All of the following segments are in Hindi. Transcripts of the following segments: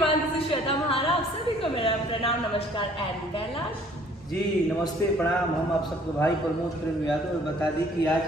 एवरीवन, दिस इज श्वेता महारा। आप सभी को मेरा प्रणाम, नमस्कार एंड कैलाश जी नमस्ते, प्रणाम। हम आप सबको भाई प्रमोद प्रेम यादव बता दी कि आज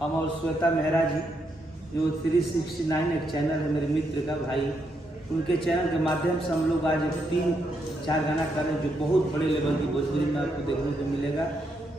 हम और श्वेता मेहरा जी जो 369 एक चैनल है मेरे मित्र का भाई, उनके चैनल के माध्यम से हम लोग आज 3-4 गाना कर रहे हैं जो बहुत बड़े लेवल की भोजपुरी में आपको देखने को मिलेगा,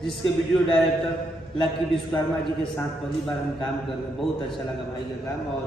जिसके video director lucky Vishwakarma ji के साथ पहली बार हम काम कर रहे हैं। बहुत अच्छा लगा भाई का काम और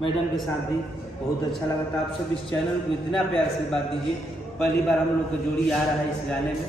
मैडम के साथ भी बहुत अच्छा लगा था। आप सब इस चैनल को इतना प्यार आशीर्वाद दीजिए। पहली बार हम लोग का जोड़ी आ रहा है इस गाने में,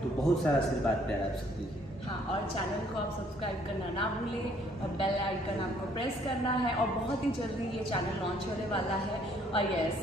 तो बहुत सारा आशीर्वाद प्यार आप सब दीजिए। हाँ, और चैनल को आप सब्सक्राइब करना ना भूलें और बेल आइकन आपको प्रेस करना है। और बहुत ही जल्दी ये चैनल लॉन्च होने वाला है। और यस,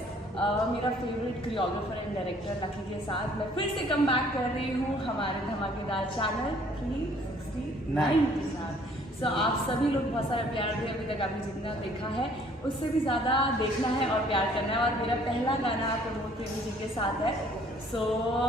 मेरा favourite choreographer and director lucky के साथ मैं फिर से कम बैक कर रही हूँ हमारे धमाकेदार चैनल 369 के साथ। सो आप सभी लोग बहुत सारा प्यार दिए, अभी तक आपने जितना देखा है उससे भी ज़्यादा देखना है और प्यार करना है। और मेरा पहला गाना प्रमोद प्रेमी जी के साथ है, सो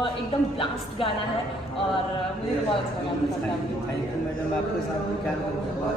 एकदम ब्लास्ट गाना है और मुझे बहुत अच्छा लगा। थैंक यू मैडम, आपके साथ भी काम करके बहुत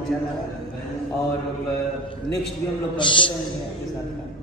अच्छा लगा और नेक्स्ट भी हम लोग करते रहेंगे आपके साथ काम।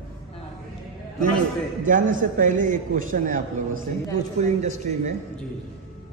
नहीं, जाने से पहले एक क्वेश्चन है आप लोगों से। भोजपुरी इंडस्ट्री में जी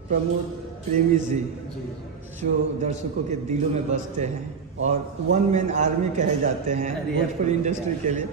प्रमोद प्रेमी जी जी जो दर्शकों के दिलों में बसते हैं और वन मैन आर्मी कहे जाते हैं भोजपुरी इंडस्ट्री के लिए,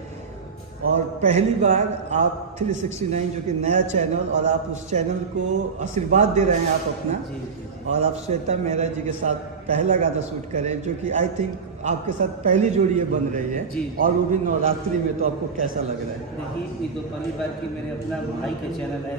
और पहली बार आप 369 जो कि नया चैनल, और आप उस चैनल को आशीर्वाद दे रहे हैं आप अपना जी जी और आप श्वेता मेहरा जी के साथ पहला गाना शूट करें जो कि आई थिंक आपके साथ पहली जोड़ी ये बन रही है जी। और वो भी नवरात्रि में, तो आपको कैसा लग रहा है? देखिए, ये तो पहली बार कि मेरे अपना भाई का चैनल है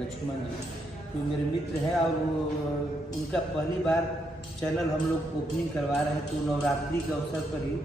लक्ष्मण जी, जो मेरे मित्र है और उनका पहली बार चैनल हम लोग ओपनिंग करवा रहे हैं। तो नवरात्रि के अवसर पर ही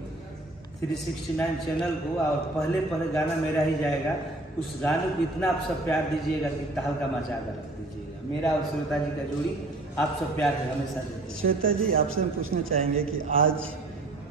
369 चैनल को और पहले गाना मेरा ही जाएगा। उस गाने को इतना आप सब प्यार दीजिएगा कि तहलका मचा कर रख दीजिएगा। मेरा और श्वेता जी का जोड़ी आप सब प्यार है हमेशा दीजिए। श्वेता जी, आपसे हम पूछना चाहेंगे कि आज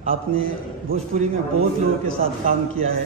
आपने भोजपुरी में बहुत लोगों के साथ काम किया है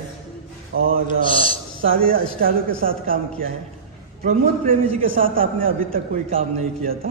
और सारे स्टारों के साथ काम किया है। प्रमोद प्रेमी जी के साथ आपने अभी तक कोई काम नहीं किया था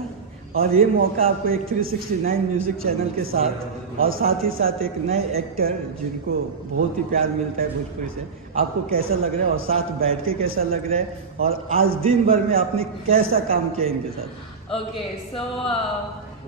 और ये मौका आपको एक 369 म्यूज़िक चैनल के साथ और साथ ही साथ एक नए एक्टर जिनको बहुत ही प्यार मिलता है भोजपुरी से, आपको कैसा लग रहा है और साथ बैठ के कैसा लग रहा है और आज दिन भर में आपने कैसा काम किया इनके साथ? ओके, सो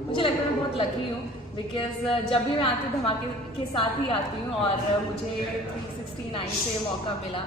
मुझे लगता है मैं बहुत लकी हूँ बिकॉज जब भी मैं आती हूँ धमाके के साथ ही आती हूँ और मुझे 369 से मौका मिला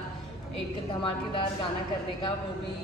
एक धमाकेदार गाना करने का, वो भी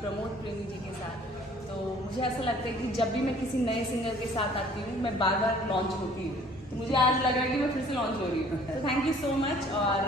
प्रमोद प्रेमी जी के साथ। तो मुझे ऐसा लगता है कि जब भी मैं किसी नए सिंगर के साथ आती हूँ मैं बार बार लॉन्च होती हूँ, तो मुझे आज लग रहा है कि मैं फिर से लॉन्च हो रही हूँ। तो थैंक यू सो मच। और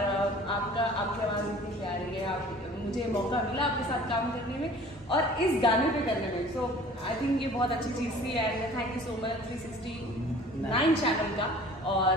आपकी आवाज़ इतनी प्यारी है, मुझे मौका मिला आपके साथ काम करने में और इस गाने पे करने में। सो आई थिंक ये बहुत अच्छी चीज़ थी and thank you so much 369 channel का। और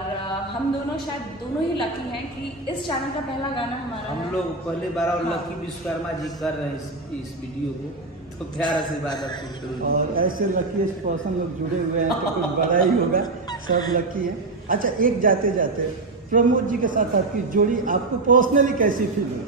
हम दोनों शायद दोनों ही लकी हैं कि इस चैनल का पहला गाना हमारा हम लोग पहले बार और लकी विश्वकर्मा जी कर रहे हैं इस वीडियो को, तो प्यार आशीर्वाद आपको शुरू। और ऐसे लकीस्ट पर्सन लोग जुड़े हुए हैं तो कुछ बड़ा ही होगा, सब लकी हैं। अच्छा, एक जाते जाते प्रमोद जी के साथ आपकी जोड़ी आपको पर्सनली कैसी फील हुई?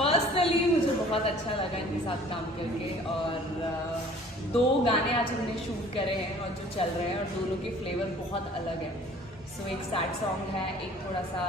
पर्सनली मुझे बहुत अच्छा लगा इनके साथ काम करके और 2 गाने आज हमने शूट करे हैं और जो चल रहे हैं और दोनों के फ्लेवर बहुत अलग है। सो एक सैड सॉन्ग है, एक थोड़ा सा,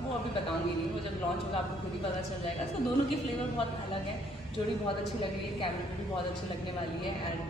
वो अभी बताऊंगी नहीं, वो जब लॉन्च होगा आपको खुद ही पता चल जाएगा। सो दोनों की फ्लेवर बहुत अलग है, जोड़ी बहुत अच्छी लग रही है, कैमरे में भी बहुत अच्छी लगने वाली है। And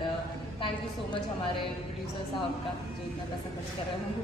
thank you so much हमारे प्रोड्यूसर साहब का जो इतना पैसा खर्च कर रहे हैं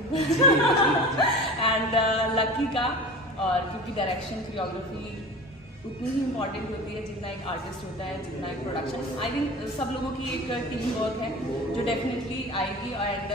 एंड लकी का, और क्योंकि डायरेक्शन कोरियोग्राफी उतनी ही इम्पॉर्टेंट होती है जितना एक आर्टिस्ट होता है, जितना एक प्रोडक्शन। आई थिंक सब लोगों की एक टीम वर्क है जो डेफिनेटली आएगी। एंड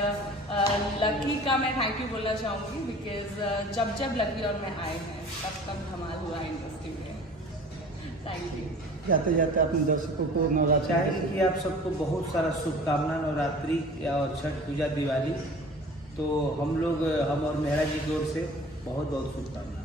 लकी का मैं थैंक यू बोलना चाहूँगी बिकॉज जब लकी और मैं आए हैं तब धमाल हुआ है इंडस्ट्री में। Thank you. जाते जाते अपने दर्शकों को नवरात्रि चाहेंगे कि आप सबको बहुत सारा शुभकामना नवरात्रि और छठ पूजा, दिवाली। तो हम और मेहरा जी की ओर से बहुत बहुत शुभकामना।